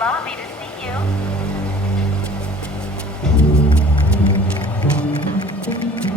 lobby to see you.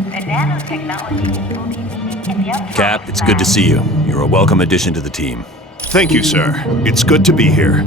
The nanotechnology will be meeting in the upfront. Cap, it's good to see you. You're a welcome addition to the team. Thank you, sir. It's good to be here.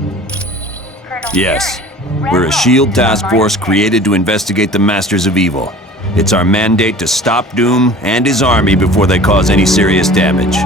Yes. We're a SHIELD task force created to investigate the Masters of Evil. It's our mandate to stop Doom and his army before they cause any serious damage.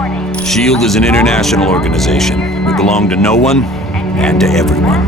SHIELD is an international organization. We belong to no one and to everyone.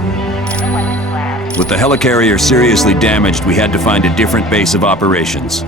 With the helicarrier seriously damaged, we had to find a different base of operations.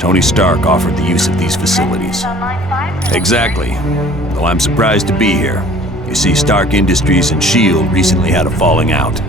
Tony Stark offered the use of these facilities. Exactly. Though I'm surprised to be here. You see, Stark Industries and SHIELD recently had a falling out.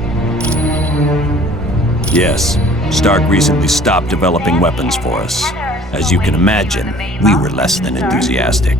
Yes, Stark recently stopped developing weapons for us. As you can imagine, we were less than enthusiastic.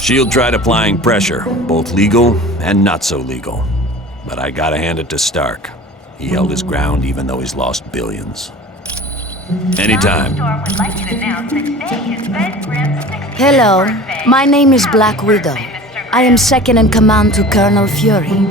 SHIELD tried applying pressure, both legal and not so legal. But I gotta hand it to Stark. He held his ground even though he's lost billions. Anytime. Hello, my name is Black Widow. I am second in command to Colonel Fury.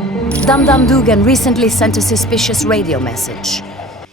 Dum-Dum Dugan recently sent a suspicious radio message.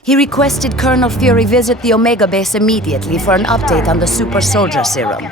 He requested Colonel Fury visit the Omega base immediately for an update on the super soldier serum.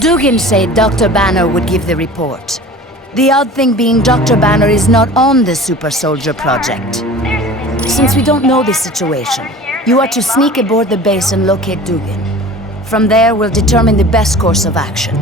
Dugan said Dr. Banner would give the report. The odd thing being Dr. Banner is not on the super soldier project. Since we don't know the situation, you are to sneak aboard the base and locate Dugan. From there, we'll determine the best course of action.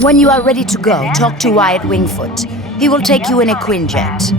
When you are ready to go, talk to Wyatt Wingfoot. He will take you in a Quinjet.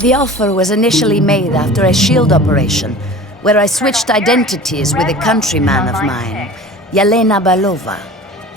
The offer was initially made after a SHIELD operation, where I switched identities with a countryman of mine, Yelena Balova.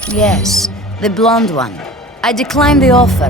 Yes, the blonde one. I declined the offer,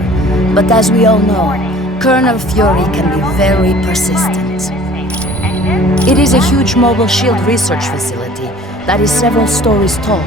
but as we all know, Colonel Fury can be very persistent. It is a huge mobile SHIELD research facility that is several stories tall.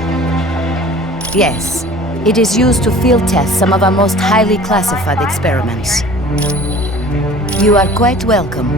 Yes, it is used to field test some of our most highly classified experiments. You are quite welcome.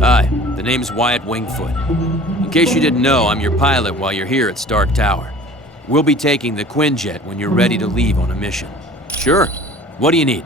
Hi, the name's Wyatt Wingfoot. In case you didn't know, I'm your pilot while you're here at Stark Tower. We'll be taking the Quinjet when you're ready to leave on a mission. Sure. What do you need?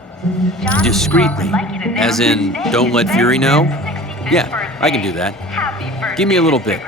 Discreetly. As in, don't let Fury know? Yeah, I can do that. Give me a little bit.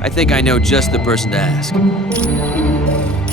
I think I know just the person to ask.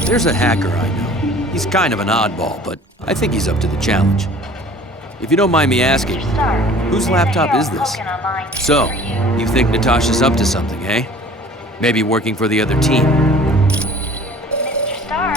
There's a hacker I know. He's kind of an oddball, but I think he's up to the challenge. If you don't mind me asking, whose laptop is this? So, you think Natasha's up to something, eh? Maybe working for the other team.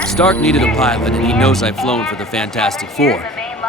Stark needed a pilot, and he knows I've flown for the Fantastic Four,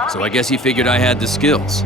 so I guess he figured I had the skills.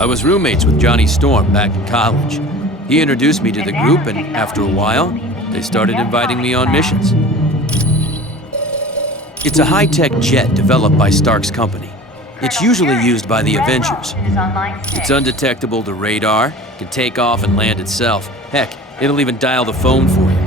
I was roommates with Johnny Storm back in college. He introduced me to the group, and after a while, they started inviting me on missions. It's a high-tech jet developed by Stark's company. It's usually used by the Avengers. It's undetectable to radar, can take off and land itself. Heck, it'll even dial the phone for you.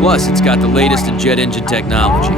Plus, it's got the latest in jet engine technology.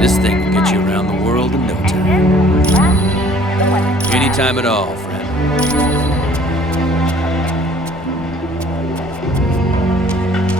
This thing will get you around the world in no time. Anytime at all, friend.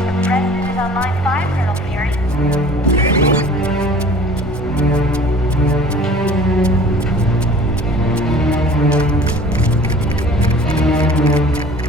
The president is on line 5, Colonel Fury.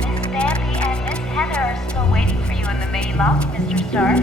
Miss Bambi and Miss Heather are still waiting for you in the main loft, Mr. Stark.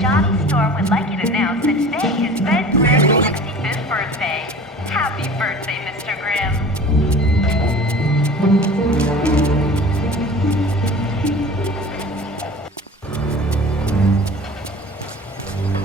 Johnny Storm would like you to announce that today is Ben Grimm's 65th birthday. Happy birthday, Mr. Grimm.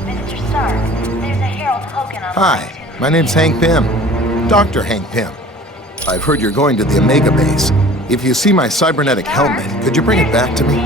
Mr. Stark, there's a Harold Hogan on Hi, my name's Hank Pym. Dr. Hank Pym. I've heard you're going to the Omega base. If you see my cybernetic helmet, could you bring it back to me?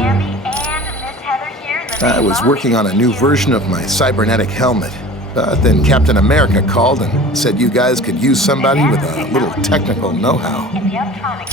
I was working on a new version of my cybernetic helmet, but then Captain America called and said you guys could use somebody with a little technical know-how.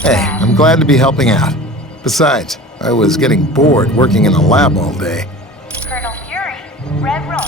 Hey, I'm glad to be helping out. Besides, I was getting bored working in a lab all day. Colonel Fury,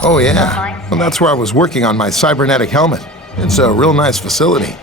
Oh yeah, well that's where I was working on my cybernetic helmet. It's a real nice facility.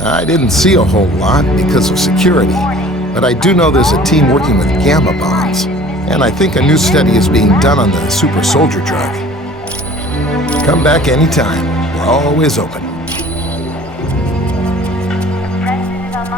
I didn't see a whole lot because of security, but I do know there's a team working with gamma bombs, and I think a new study is being done on the super soldier drug. Come back anytime. We're always open.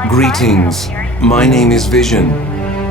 Greetings. My name is Vision.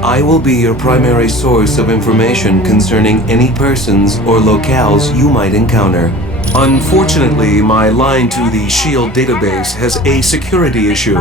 I will be your primary source of information concerning any persons or locales you might encounter. Unfortunately, my line to the SHIELD database has a security issue.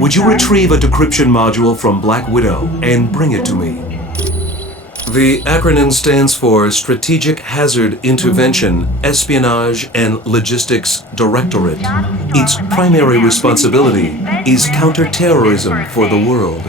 Would you retrieve a decryption module from Black Widow and bring it to me? The acronym stands for Strategic Hazard Intervention, Espionage and Logistics Directorate. Its primary responsibility is counterterrorism for the world.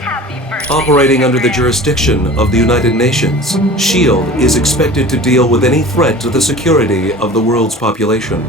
Operating under the jurisdiction of the United Nations, SHIELD is expected to deal with any threat to the security of the world's population.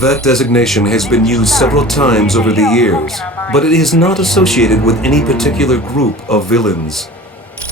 That designation has been used several times over the years, but it is not associated with any particular group of villains.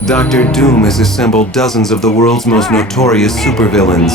Dr. Doom has assembled dozens of the world's most notorious supervillains,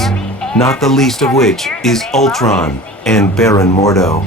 not the least of which is Ultron and Baron Mordo.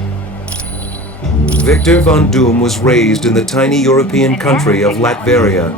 Victor Von Doom was raised in the tiny European country of Latveria.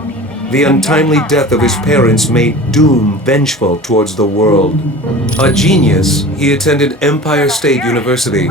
The untimely death of his parents made Doom vengeful towards the world. A genius, he attended Empire State University.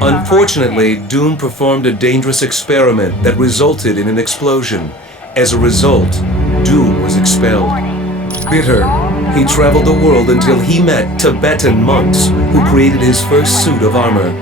Unfortunately, Doom performed a dangerous experiment that resulted in an explosion. As a result, Doom was expelled. Bitter, he traveled the world until he met Tibetan monks who created his first suit of armor.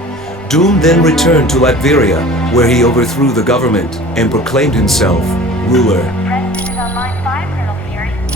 Doom then returned to Latveria, where he overthrew the government and proclaimed himself ruler.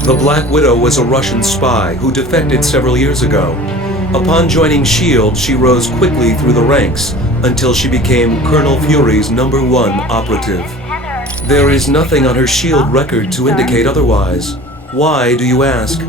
The Black Widow was a Russian spy who defected several years ago. Upon joining SHIELD, she rose quickly through the ranks until she became Colonel Fury's #1 operative. There is nothing on her SHIELD record to indicate otherwise. Why, do you ask?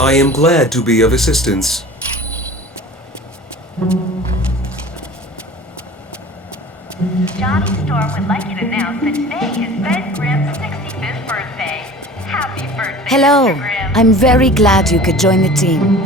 I am glad to be of assistance. Johnny Storm would like you to announce that today is Ben Grimm's 65th birthday. Happy birthday, Hello. Mr. Grimm. I'm very glad you could join the team.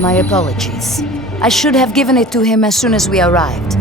My apologies. I should have given it to him as soon as we arrived.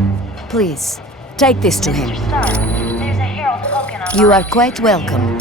Please, take this to him. Mr. Stark, there's a Harold Hogan on You line are quite welcome.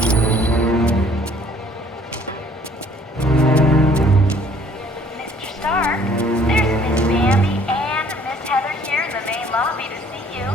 Mr. Stark, there's Miss Bambi and Miss Heather here in the main lobby to see you.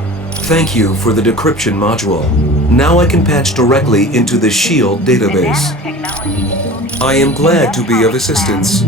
Thank you for the decryption module. Now I can patch directly into the SHIELD database. Nanotechnology. I am glad to be of assistance.